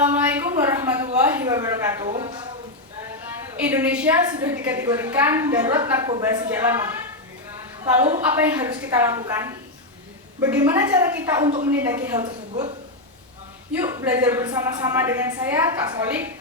Assalamualaikum warahmatullahi wabarakatuh. Indonesia sudah dikategorikan darurat narkoba sejak lama. Lalu apa yang harus kita lakukan? Bagaimana cara kita untuk menindaki hal tersebut? Yuk belajar bersama-sama dengan saya, Kak Solik,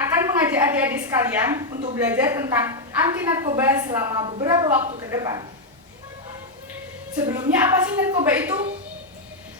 akan mengajak adik-adik sekalian untuk belajar tentang anti narkoba selama beberapa waktu ke depan. Sebelumnya, apa sih narkoba itu?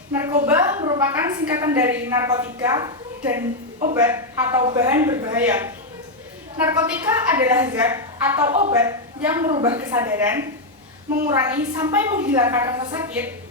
Narkoba merupakan singkatan dari narkotika dan obat atau bahan berbahaya. Narkotika adalah zat atau obat yang merubah kesadaran, mengurangi sampai menghilangkan rasa sakit,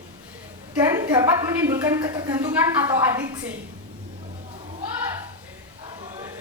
dan dapat menimbulkan ketergantungan atau adiksi.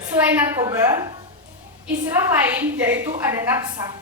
Selain narkoba, istilah lain yaitu ada nafsa.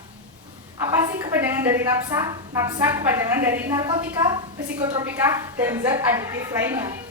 Apa sih kepanjangan dari nafsa? Nafsa kepanjangan dari narkotika, psikotropika, dan zat adiktif lainnya.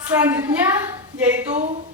Selanjutnya yaitu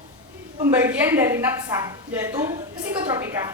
pembagian dari nafsa, yaitu psikotropika.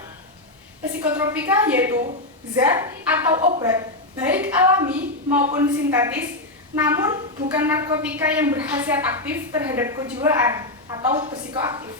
Psikotropika yaitu zat atau obat, baik alami maupun sintetis, namun bukan narkotika yang berkhasiat aktif terhadap kejiwaan atau psikoaktif.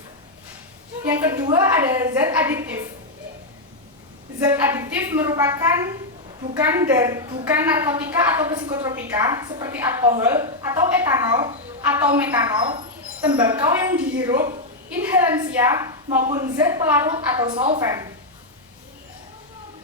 Yang kedua ada zat adiktif. Zat adiktif merupakan bukan narkotika atau psikotropika seperti alkohol atau etanol atau metanol, tembakau yang dihirup, inhalansia, maupun zat pelarut atau solvent.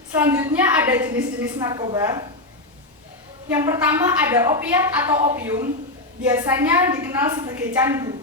Selanjutnya ada jenis-jenis narkoba. Yang pertama ada opiat atau opium, biasanya dikenal sebagai candu,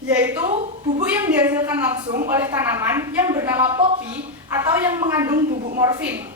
yaitu bubuk yang dihasilkan langsung oleh tanaman yang bernama popi atau yang mengandung bubuk morfin.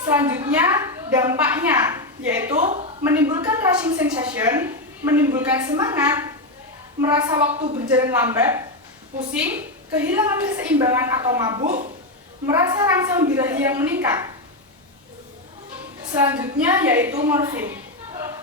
Selanjutnya, dampaknya yaitu menimbulkan rushing sensation, menimbulkan semangat, merasa waktu berjalan lambat, pusing, kehilangan keseimbangan atau mabuk, merasa rangsang birahi yang meningkat. Selanjutnya yaitu morfin.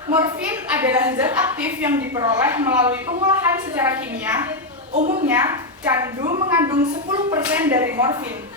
Morfin adalah zat aktif yang diperoleh melalui pengolahan secara kimia. Umumnya, candu mengandung 10% dari morfin.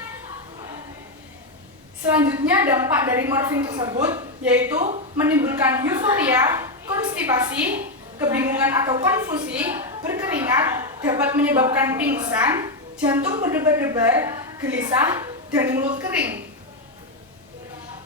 Selanjutnya, dampak dari morfin tersebut yaitu menimbulkan euforia, konstipasi, kebingungan atau konfusi, berkeringat, dapat menyebabkan pingsan, jantung berdebar-debar, gelisah, dan mulut kering.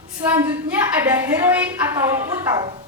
Selanjutnya ada heroin atau putau.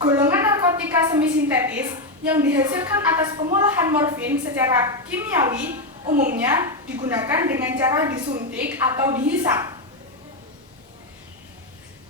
Golongan narkotika semi-sintetis yang dihasilkan atas pengolahan morfin secara kimiawi umumnya digunakan dengan cara disuntik atau dihisap.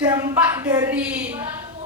Dampak dari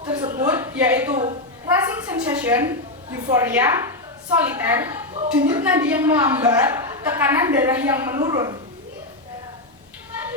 tersebut yaitu rushing sensation, euforia, soliter, denyut nadi yang melambat, tekanan darah yang menurun.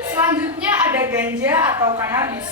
Selanjutnya ada ganja atau kanabis.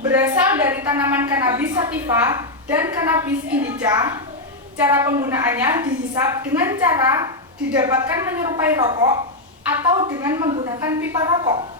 Berasal dari tanaman Cannabis sativa dan Cannabis indica. Cara penggunaannya dihisap dengan cara didapatkan menyerupai rokok atau dengan menggunakan pipa rokok.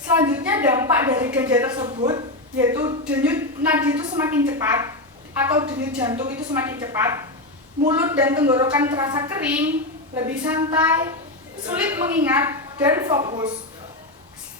Selanjutnya dampak dari ganja tersebut yaitu denyut nadi itu semakin cepat atau denyut jantung itu semakin cepat, mulut dan tenggorokan terasa kering, lebih santai, sulit mengingat dan fokus.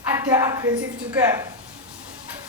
Ada agresif juga.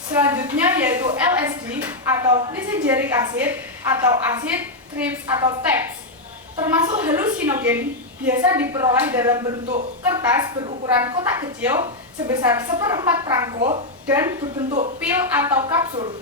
Selanjutnya yaitu LSD atau lisogeric acid atau acid trips atau TAPS. Termasuk halusinogen, biasa diperoleh dalam bentuk kertas berukuran kotak kecil sebesar 1/4 perangko dan berbentuk pil atau kapsul.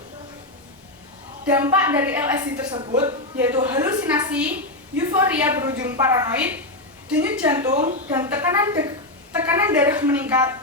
Dampak dari LSD tersebut yaitu halusinasi, euforia berujung paranoid, denyut jantung, dan tekanan darah meningkat,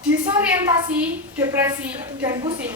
disorientasi, depresi, dan pusing.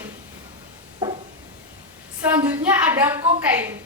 Selanjutnya ada kokain.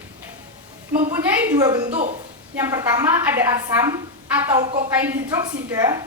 Mempunyai dua bentuk. Yang pertama ada asam atau kokain hidroksida.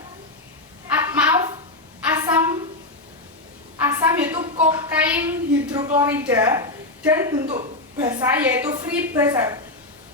Asam yaitu kokain hidroklorida, dan bentuk basa yaitu free basa.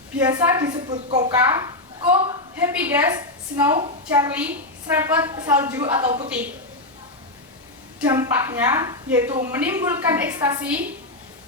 Biasa disebut coca, coke, happy dash, snow, charlie, serepet, salju, atau putih. Dampaknya yaitu menimbulkan ekstasi,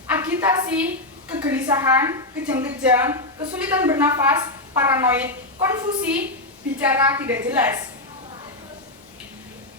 agitasi, kegelisahan, kejang-kejang, kesulitan bernafas, paranoid, konfusi, bicara tidak jelas.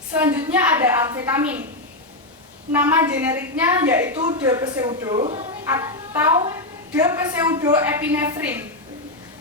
Selanjutnya ada amfetamin. Nama generiknya yaitu de pseudo atau de pseudoepinefrin.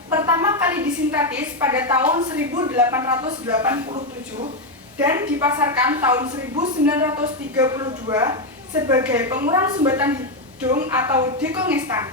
Pertama kali disintetis pada tahun 1887 dan dipasarkan tahun 1932 sebagai pengurang sumbatan hidung atau dekongestan.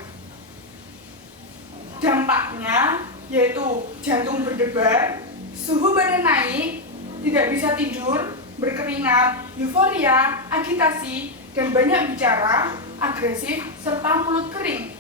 Dampaknya yaitu jantung berdebar, suhu badan naik, tidak bisa tidur, berkeringat, euforia, agitasi, dan banyak bicara, agresif, serta mulut kering.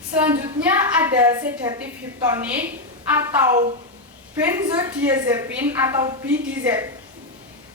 Selanjutnya ada sedatif hipnotik atau benzodiazepin atau BDZ,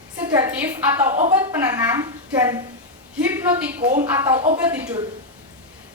sedatif atau obat penenang, dan hipnotikum atau obat tidur.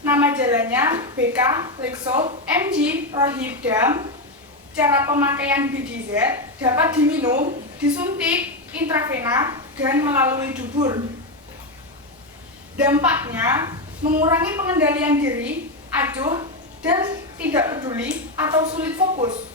Nama jalannya BK, Lexo, MG, Rohibdam. Cara pemakaian BDZ dapat diminum, disuntik, intravena, dan melalui dubur. Dampaknya mengurangi pengendalian diri, acuh, dan tidak peduli atau sulit fokus.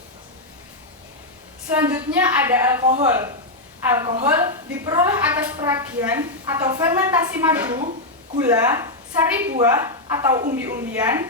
Selanjutnya ada alkohol. Alkohol diperoleh atas peragian atau fermentasi madu, gula, sari buah, atau umbi-umbian.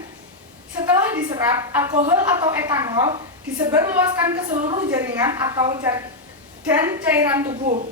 Setelah diserap, alkohol atau etanol disebarluaskan ke seluruh jaringan atau dan cairan tubuh.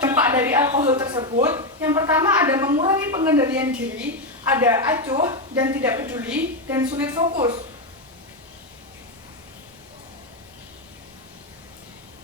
Dampak dari alkohol tersebut, yang pertama ada mengurangi pengendalian diri, ada acuh dan tidak peduli, dan sulit fokus.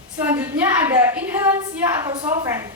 Selanjutnya ada inhalansia atau solvent.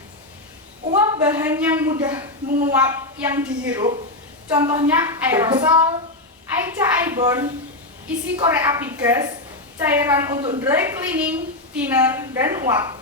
Uap bahan yang mudah menguap yang dihirup, contohnya aerosol, aica aibon, isi korek api gas, cairan untuk dry cleaning, thinner, dan uap.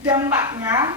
Dampaknya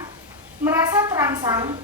merasa terangsang,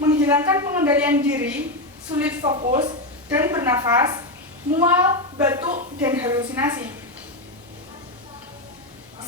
menghilangkan pengendalian diri, sulit fokus dan bernafas, mual, batuk, dan halusinasi.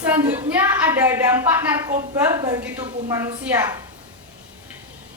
Selanjutnya ada dampak narkoba bagi tubuh manusia.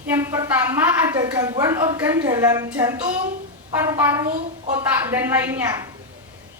Yang pertama ada gangguan organ dalam jantung, paru-paru, otak, dan lainnya.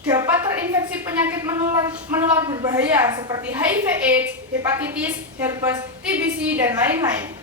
Dapat terinfeksi penyakit menular berbahaya seperti HIV/AIDS, hepatitis, herpes, TBC, dan lain-lain.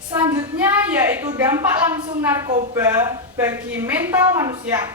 Selanjutnya yaitu dampak langsung narkoba bagi mental manusia.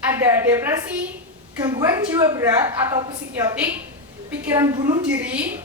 Ada depresi, gangguan jiwa berat atau psikiotik, pikiran bunuh diri,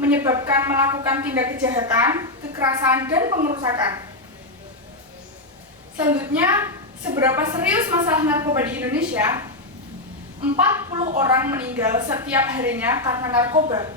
menyebabkan melakukan tindak kejahatan, kekerasan, dan pengerusakan. Selanjutnya, seberapa serius masalah narkoba di Indonesia? 40 orang meninggal setiap harinya karena narkoba.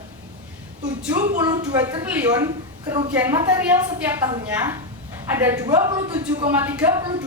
72 triliun kerugian material setiap tahunnya. Ada 27,32%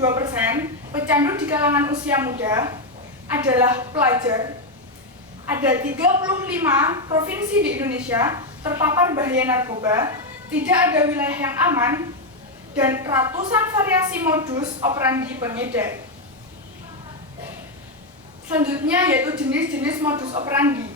pecandu di kalangan usia muda adalah pelajar. Ada 35 provinsi di Indonesia terpapar bahaya narkoba, tidak ada wilayah yang aman, dan ratusan variasi modus operandi pengedar. Selanjutnya yaitu jenis-jenis modus operandi.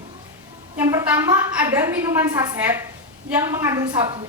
Yang pertama ada minuman saset yang mengandung sabu,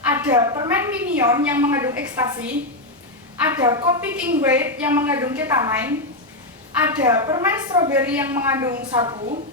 ada permen minion yang mengandung ekstasi, ada kopi king weight yang mengandung ketamine, ada permen stroberi yang mengandung sabu,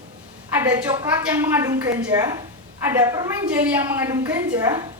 ada coklat yang mengandung ganja, ada permen jelly yang mengandung ganja,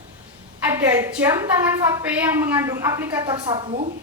ada jam tangan vape yang mengandung aplikator sabu,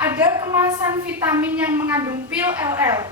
ada kemasan vitamin yang mengandung pil LL.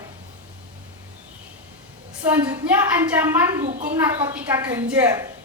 Selanjutnya ancaman hukum narkotika ganja.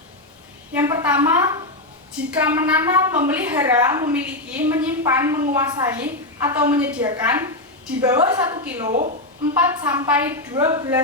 Yang pertama, jika menanam, memelihara, memiliki, menyimpan, menguasai, atau menyediakan di bawah 1 kilo, 4-12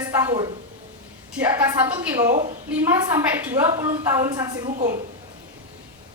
tahun. Di atas 1 kilo, 5-20 tahun sanksi hukum.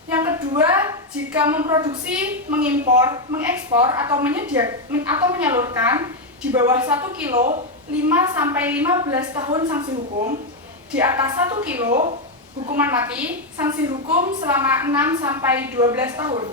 Yang kedua, jika memproduksi, mengimpor, mengekspor, atau menyalurkan di bawah 1 kilo, 5-15 tahun sanksi hukum. Di atas 1 kilo, hukuman mati, sanksi hukum selama 6-12 tahun.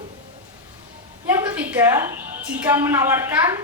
Yang ketiga, jika menawarkan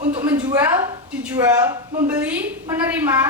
untuk menjual, dijual, membeli, menerima,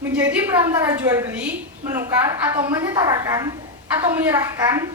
menjadi perantara jual beli, menukar atau menyetarakan atau menyerahkan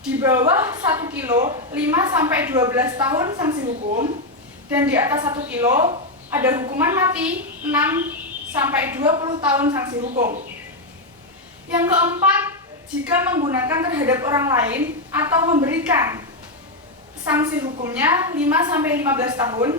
di bawah 1 kilo 5-12 tahun sanksi hukum, dan di atas 1 kilo ada hukuman mati 6-20 tahun sanksi hukum. Yang keempat, jika menggunakan terhadap orang lain atau memberikan. Sanksi hukumnya 5-15 tahun,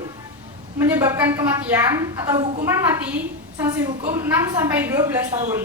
menyebabkan kematian atau hukuman mati, sanksi hukum 6-12 tahun.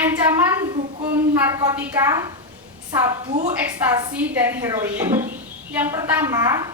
Ancaman hukum narkotika, sabu, ekstasi, dan heroin. Yang pertama,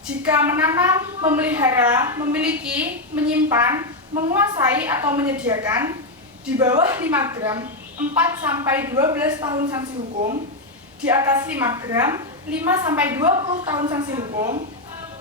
jika menanam, memelihara, memiliki, menyimpan, menguasai, atau menyediakan di bawah 5 gram, 4-12 tahun sanksi hukum, di atas 5 gram, 5-20 tahun sanksi hukum.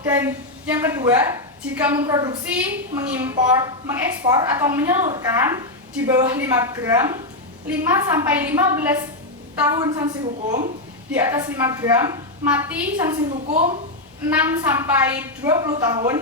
Dan yang kedua, jika memproduksi, mengimpor, mengekspor, atau menyalurkan di bawah 5 gram, 5-15 tahun sanksi hukum, di atas 5 gram, mati sanksi hukum 6-20 tahun.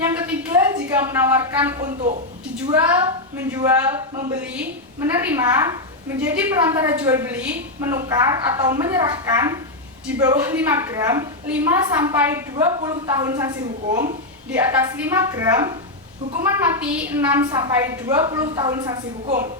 Yang ketiga, jika menawarkan untuk dijual, menjual, membeli, menerima, menjadi perantara jual beli, menukar, atau menyerahkan di bawah 5 gram, 5-20 tahun sanksi hukum, di atas 5 gram, hukuman mati 6-20 tahun sanksi hukum.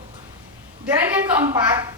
Dan yang keempat,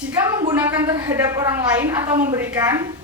jika menggunakan terhadap orang lain atau memberikan,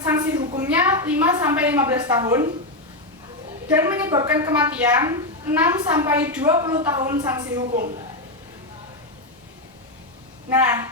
sanksi hukumnya 5-15 tahun dan menyebabkan kematian 6-20 tahun sanksi hukum. Nah,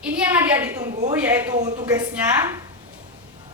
ini yang adik-adik tunggu, yaitu tugasnya.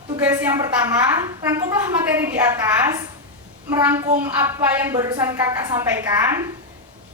Tugas yang pertama, rangkumlah materi di atas, merangkum apa yang barusan kakak sampaikan.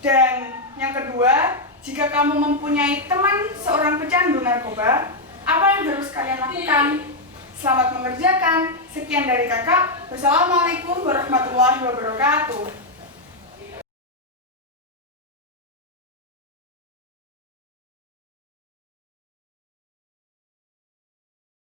Dan yang kedua, jika kamu mempunyai teman seorang pecandu narkoba, apa yang harus kalian lakukan? Selamat mengerjakan. Sekian dari kakak. Wassalamualaikum warahmatullahi wabarakatuh.